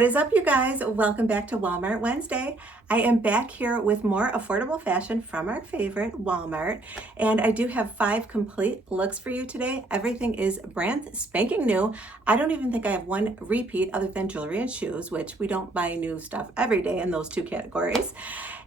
What is up, you guys? Welcome back to Walmart Wednesday. I am back here with more affordable fashion from our favorite Walmart, and I do have 5 complete looks for you today. Everything is brand spanking new. I don't even think I have one repeat other than jewelry and shoes, which we don't buy new stuff every day in those 2 categories.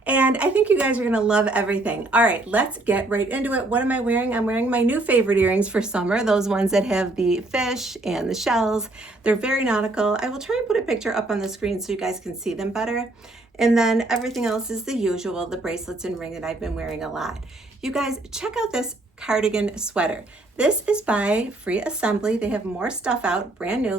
And I think you guys are gonna love everything. All right, let's get right into it. What am I wearing? I'm wearing my new favorite earrings for summer, those ones that have the fish and the shells. They're very nautical. I will try and put a picture up on the screen so you guys can see them better. And then everything else is the usual, the bracelets and ring that I've been wearing a lot. You guys, check out this cardigan sweater. This is by Free Assembly. They have more stuff out, brand new.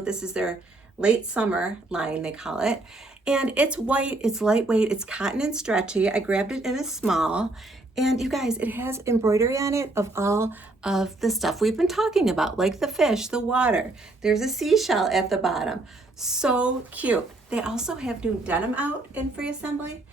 This is their late summer line, they call it. And it's white, it's lightweight, it's cotton and stretchy. I grabbed it in a small. And you guys, it has embroidery on it of all of the stuff we've been talking about, like the fish, the water. There's a seashell at the bottom. So cute. They also have new denim out in Free Assembly.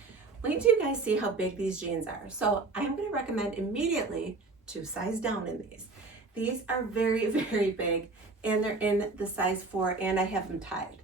Wait till you guys see how big these jeans are. So I'm gonna recommend immediately to size down in these. These are very, very big, and they're in the size 4, and I have them tied.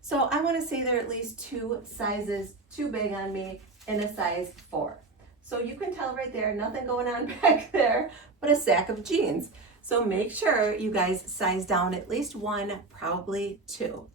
So I want to say they're at least 2 sizes too big on me in a size 4. So you can tell right there, nothing going on back there, but a sack of jeans. So make sure you guys size down at least 1, probably 2.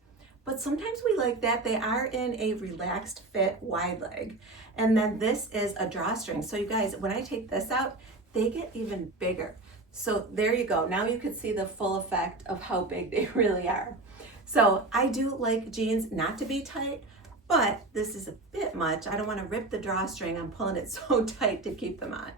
But sometimes we like that. They are in a relaxed fit wide leg. And then this is a drawstring. So you guys, when I take this out, they get even bigger. So there you go. Now you can see the full effect of how big they really are. So I do like jeans not to be tight, but this is a bit much. I don't want to rip the drawstring. I'm pulling it so tight to keep them on.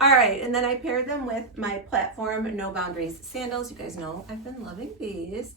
All right, and then I paired them with my platform No Boundaries sandals. You guys know I've been loving these.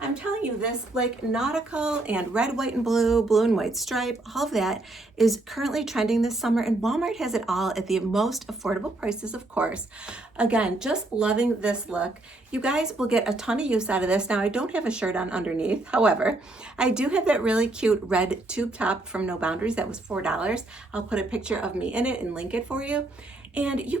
I'm telling you, this like nautical and red, white, and blue and white stripe, all of that is currently trending this summer, and Walmart has it all at the most affordable prices, of course. Again, just loving this look. You guys will get a ton of use out of this. Now, I don't have a shirt on underneath. However, I do have that really cute red tube top from No Boundaries. That was $4. I'll put a picture of me in it and link it for you. And you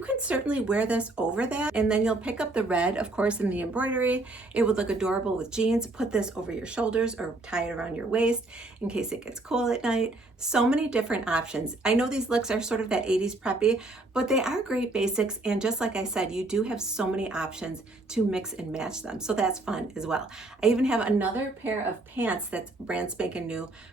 can certainly wear this over that, and then you'll pick up the red, of course, in the embroidery. It would look adorable with jeans. Put this over your shoulders or tie it around your waist in case it gets cool at night. So many different options. I know these looks are sort of that 80s preppy, but they are great basics. And just like I said, you do have so many options to mix and match them. So that's fun as well. I even have another pair of pants that's brand spanking new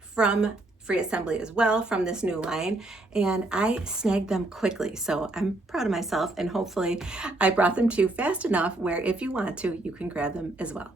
from Free Assembly as well, from this new line, and I snagged them quickly, so I'm proud of myself, and hopefully I brought them to you fast enough where if you want to, you can grab them as well.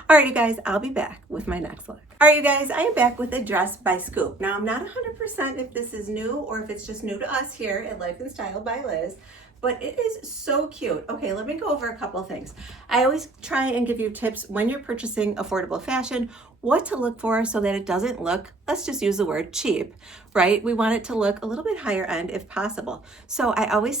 All right, you guys, I'll be back with my next look. All right, you guys, I am back with a dress by Scoop. Now, I'm not 100% if this is new or if it's just new to us here at Life and Style by Liz, but it is so cute. Okay, let me go over a couple things. I always try and give you tips when you're purchasing affordable fashion, what to look for so that it doesn't look, let's just use the word cheap, right? We want it to look a little bit higher end if possible. So I always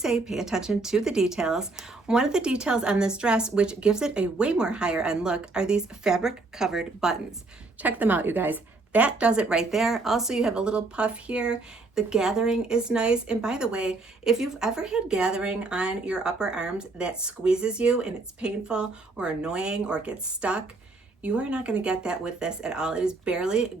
say pay attention to the details. One of the details on this dress, which gives it a way more higher end look, are these fabric covered buttons. Check them out, you guys. That does it right there. Also, you have a little puff here. The gathering is nice. And by the way, if you've ever had gathering on your upper arms that squeezes you and it's painful or annoying or gets stuck, you are not going to get that with this at all. It is barely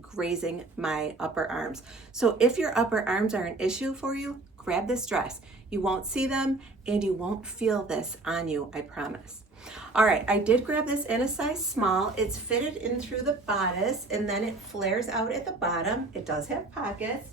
grazing my upper arms. So if your upper arms are an issue for you, grab this dress. You won't see them and you won't feel this on you, I promise. All right, I did grab this in a size small. It's fitted in through the bodice and then it flares out at the bottom. It does have pockets.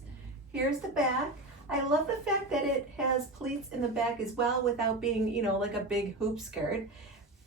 Here's the back. I love the fact that it has pleats in the back as well without being, you know, like a big hoop skirt,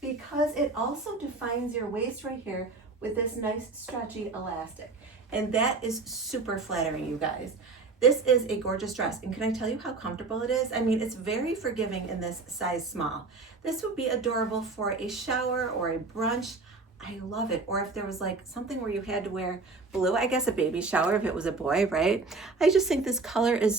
because it also defines your waist right here with this nice stretchy elastic. And that is super flattering, you guys. This is a gorgeous dress, and can I tell you how comfortable it is? I mean, it's very forgiving in this size small. This would be adorable for a shower or a brunch. I love it. Or if there was like something where you had to wear blue, I guess a baby shower if it was a boy, right? I just think this color is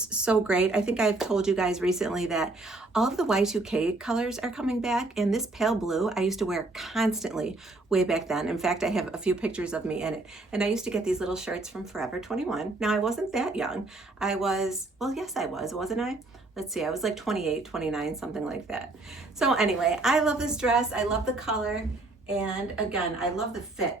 so great. I think I've told you guys recently that all of the Y2K colors are coming back, and this pale blue I used to wear constantly way back then. In fact, I have a few pictures of me in it. And I used to get these little shirts from Forever 21. Now, I wasn't that young. I was, well, yes, I was, wasn't I? Let's see, I was like 28, 29, something like that. So anyway, I love this dress. I love the color. And again, I love the fit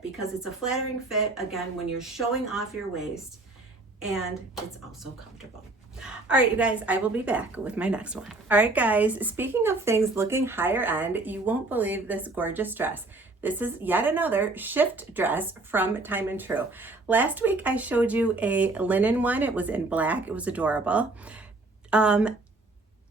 because it's a flattering fit, again, when you're showing off your waist, and it's also comfortable. All right, you guys, I will be back with my next one. All right, guys, speaking of things looking higher end, you won't believe this gorgeous dress. This is yet another shift dress from Time and True. Last week, I showed you a linen one. It was in black. It was adorable. And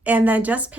then just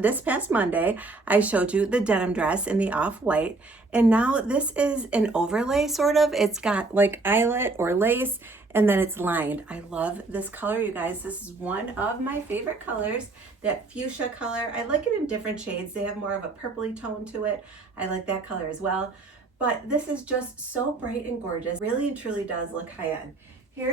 this past Monday, I showed you the denim dress in the off-white. And now this is an overlay, sort of. It's got like eyelet or lace, and then it's lined. I love this color, you guys. This is one of my favorite colors, that fuchsia color. I like it in different shades. They have more of a purpley tone to it. I like that color as well. But this is just so bright and gorgeous. Really and truly does look high-end. Here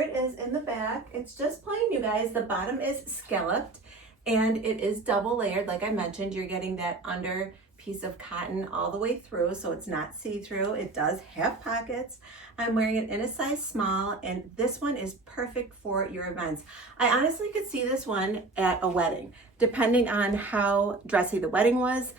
it is in the back. It's just plain, you guys. The bottom is scalloped, and it is double layered. Like I mentioned, you're getting that under piece of cotton all the way through, so it's not see-through. It does have pockets. I'm wearing it in a size small, and this one is perfect for your events. I honestly could see this one at a wedding, depending on how dressy the wedding was.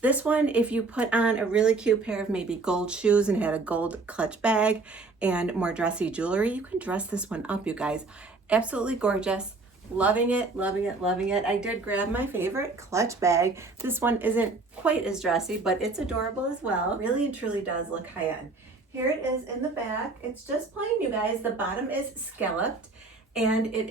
This one, if you put on a really cute pair of maybe gold shoes and had a gold clutch bag and more dressy jewelry, you can dress this one up, you guys. Absolutely gorgeous. Loving it, loving it, loving it. I did grab my favorite clutch bag. This one isn't quite as dressy, but it's adorable as well. Really and truly does look high-end. Here it is in the back. It's just plain, you guys. The bottom is scalloped, and it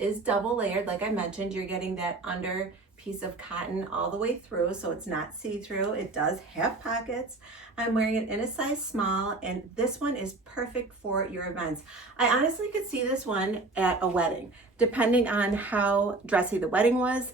is double layered. Like I mentioned, you're getting that under piece of cotton all the way through, so it's not see-through. It does have pockets. I'm wearing it in a size small, and this one is perfect for your events. I honestly could see this one at a wedding, depending on how dressy the wedding was.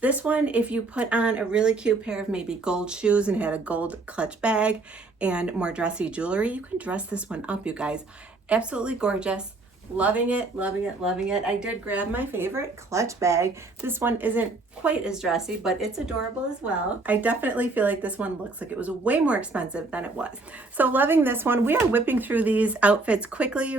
This one, if you put on a really cute pair of maybe gold shoes and had a gold clutch bag and more dressy jewelry, you can dress this one up, you guys. Absolutely gorgeous. Loving it, loving it, loving it. I did grab my favorite clutch bag. This one isn't quite as dressy, but it's adorable as well. I definitely feel like this one looks like it was way more expensive than it was. So loving this one. We are whipping through these outfits quickly, you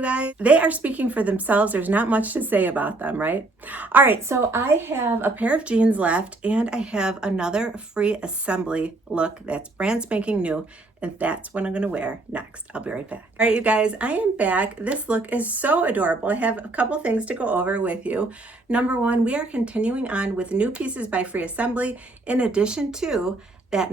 guys. They are speaking for themselves. There's not much to say about them, right? All right, so I have a pair of jeans left, and I have another free assembly look that's brand spanking new. And that's what I'm gonna wear next. I'll be right back. All right, you guys, I am back. This look is so adorable. I have a couple things to go over with you. Number one, we are continuing on with new pieces by Free Assembly, in addition to that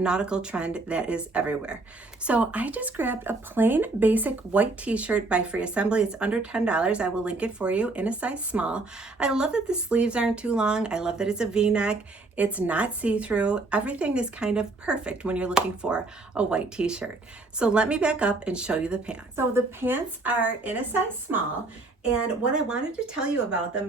nautical trend that is everywhere. So I just grabbed a plain basic white t-shirt by Free Assembly. It's under $10. I will link it for you in a size small. I love that the sleeves aren't too long. I love that it's a V-neck. It's not see-through. Everything is kind of perfect when you're looking for a white t-shirt. So let me back up and show you the pants. So the pants are in a size small. And what I wanted to tell you about them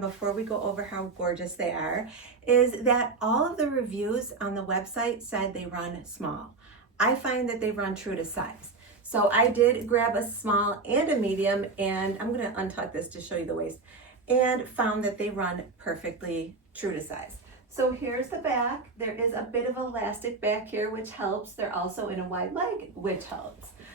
before we go over how gorgeous they are is that all of the reviews on the website said they run small. I find that they run true to size. So I did grab a small and a medium, and I'm gonna untuck this to show you the waist, and found that they run perfectly true to size. So here's the back. There is a bit of elastic back here, which helps. They're also in a wide leg, which helps.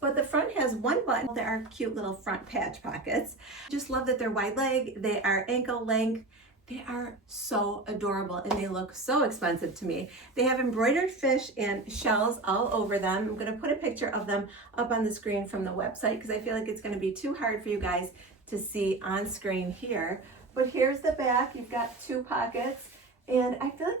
But the front has one button. There are cute little front patch pockets. Just love that they're wide leg. They are ankle length. They are so adorable, and they look so expensive to me. They have embroidered fish and shells all over them. I'm gonna put a picture of them up on the screen from the website because I feel like it's gonna be too hard for you guys to see on screen here. But here's the back. You've got two pockets, and I feel like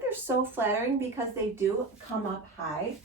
they're so flattering because they do come up high,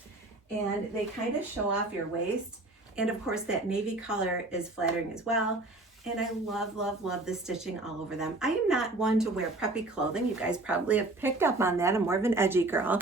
and they kind of show off your waist. And of course, that navy color is flattering as well. And I love, love, love the stitching all over them. I am not one to wear preppy clothing. You guys probably have picked up on that. I'm more of an edgy girl,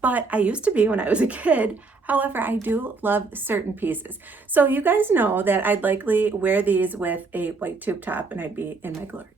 but I used to be when I was a kid. However, I do love certain pieces. So you guys know that I'd likely wear these with a white tube top and I'd be in my glory.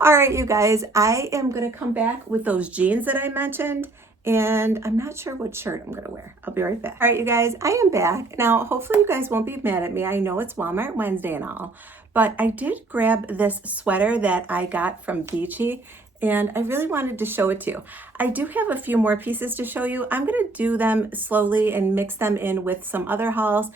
All right, you guys, I am gonna come back with those jeans that I mentioned, and I'm not sure what shirt I'm gonna wear. I'll be right back. All right, you guys, I am back. Now, hopefully you guys won't be mad at me. I know it's Walmart Wednesday and all, but I did grab this sweater that I got from Beachy, and I really wanted to show it to you. I do have a few more pieces to show you. I'm gonna do them slowly and mix them in with some other hauls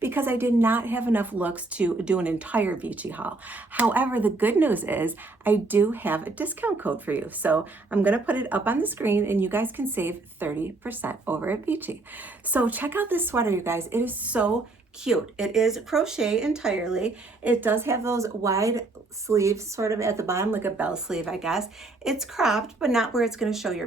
because I did not have enough looks to do an entire Vichy haul. However, the good news is I do have a discount code for you. So I'm gonna put it up on the screen and you guys can save 30% over at Vichy. So check out this sweater, you guys. It is so cute. It is crochet entirely. It does have those wide sleeves sort of at the bottom, like a bell sleeve, I guess. It's cropped, but not where it's going to show your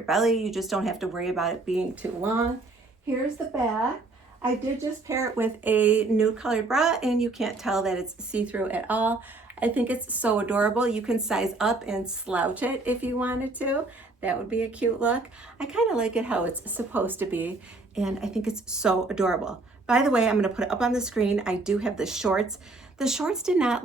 belly. You just don't have to worry about it being too long. Here's the back. I did just pair it with a nude colored bra, and you can't tell that it's see-through at all. I think it's so adorable. You can size up and slouch it if you wanted to. That would be a cute look. I kind of like it how it's supposed to be, and I think it's so adorable. By the way, I'm going to put it up on the screen. I do have the shorts. The shorts did not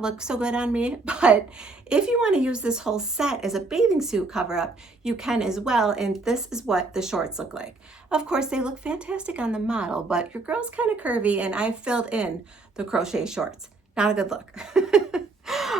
look so good on me, but if you want to use this whole set as a bathing suit cover-up, you can as well, and this is what the shorts look like. Of course, they look fantastic on the model, but your girl's kind of curvy, and I filled in the crochet shorts. Not a good look.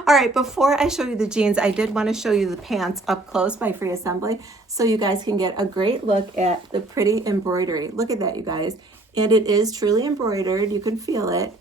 All right, before I show you the jeans, I did want to show you the pants up close by Free Assembly so you guys can get a great look at the pretty embroidery. Look at that, you guys. And it is truly embroidered. You can feel it.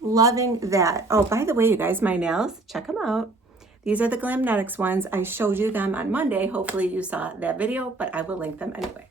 Loving that. Oh, by the way, you guys, my nails, check them out. These are the Glamnetics ones. I showed you them on Monday. Hopefully you saw that video, but I will link them anyway.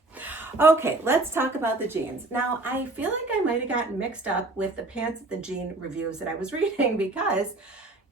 Okay, let's talk about the jeans. Now, I feel like I might have gotten mixed up with the pants at the jean reviews that I was reading because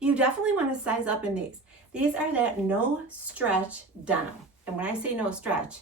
you definitely want to size up in these. These are that no stretch denim. And when I say no stretch,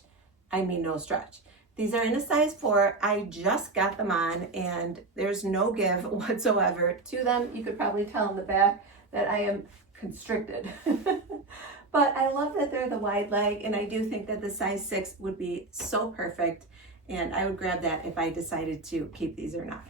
I mean no stretch. These are in a size 4. I just got them on and there's no give whatsoever to them. You could probably tell in the back that I am constricted. But I love that they're the wide leg, and I do think that the size 6 would be so perfect, and I would grab that if I decided to keep these or not.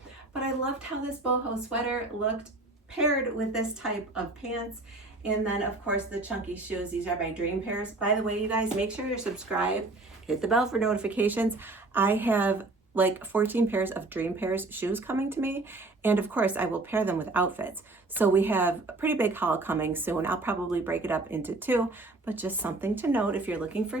But I loved how this boho sweater looked paired with this type of pants. And then of course the chunky shoes. These are my dream pairs. By the way, you guys, make sure you're subscribed. Hit the bell for notifications. I have like 14 pairs of dream pairs shoes coming to me. And of course I will pair them with outfits. So we have a pretty big haul coming soon. I'll probably break it up into 2, but just something to note if you're looking for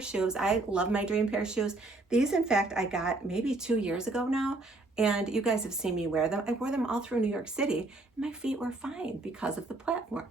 shoes. I love my dream pair shoes. These, in fact, I got maybe 2 years ago now. And you guys have seen me wear them. I wore them all through New York City. And my feet were fine because of the platform.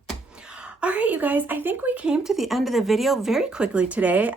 All right, you guys, I think we came to the end of the video very quickly today.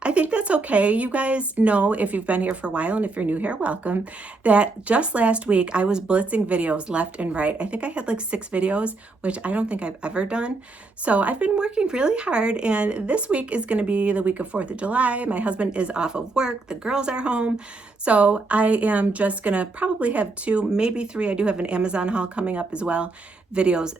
I think that's okay. You guys know, if you've been here for a while, and if you're new here, welcome, that just last week I was blitzing videos left and right. I think I had like 6 videos, which I don't think I've ever done. So I've been working really hard, and this week is going to be the week of 4th of July. My husband is off of work. The girls are home. So I am just going to probably have 2, maybe 3. I do have an Amazon haul coming up as well, videos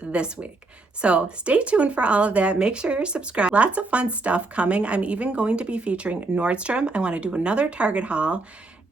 this week. So stay tuned for all of that. Make sure you're subscribed. Lots of fun stuff coming. I'm even going to be featuring Nordstrom. I want to do another Target haul.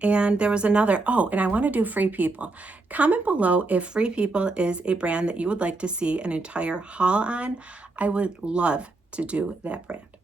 And there was another, and I want to do Free People. Comment below if Free People is a brand that you would like to see an entire haul on. I would love to do that brand.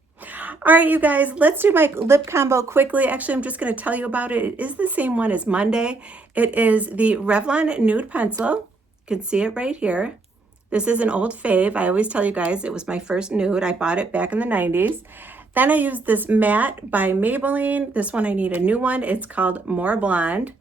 All right, you guys, let's do my lip combo quickly. Actually, I'm just going to tell you about it. It is the same one as Monday. It is the Revlon Nude Pencil. You can see it right here. This is an old fave. I always tell you guys it was my first nude. I bought it back in the 90s. Then I used this matte by Maybelline. This one, I need a new one. It's called More Blonde.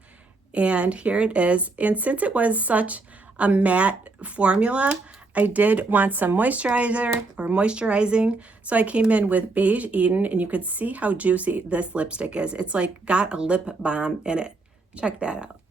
And here it is. And since it was such a matte formula, I did want some moisturizer or moisturizing. So I came in with Beige Eden, and you could see how juicy this lipstick is. It's like got a lip balm in it. Check that out.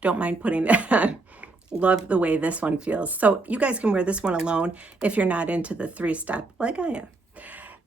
Don't mind putting that on. Love the way this one feels. So you guys can wear this one alone if you're not into the 3-step like I am.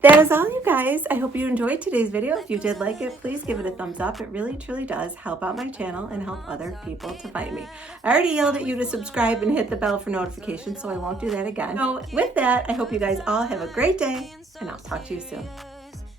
That is all, you guys. I hope you enjoyed today's video. If you did like it, please give it a thumbs up. It really, truly does help out my channel and help other people to find me. I already yelled at you to subscribe and hit the bell for notifications, so I won't do that again. So with that, I hope you guys all have a great day, and I'll talk to you soon.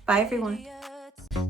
Bye, everyone.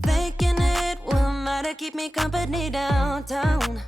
Thinking it will matter, keep me company downtown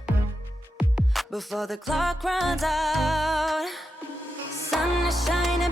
before the clock runs out. Sun is shining.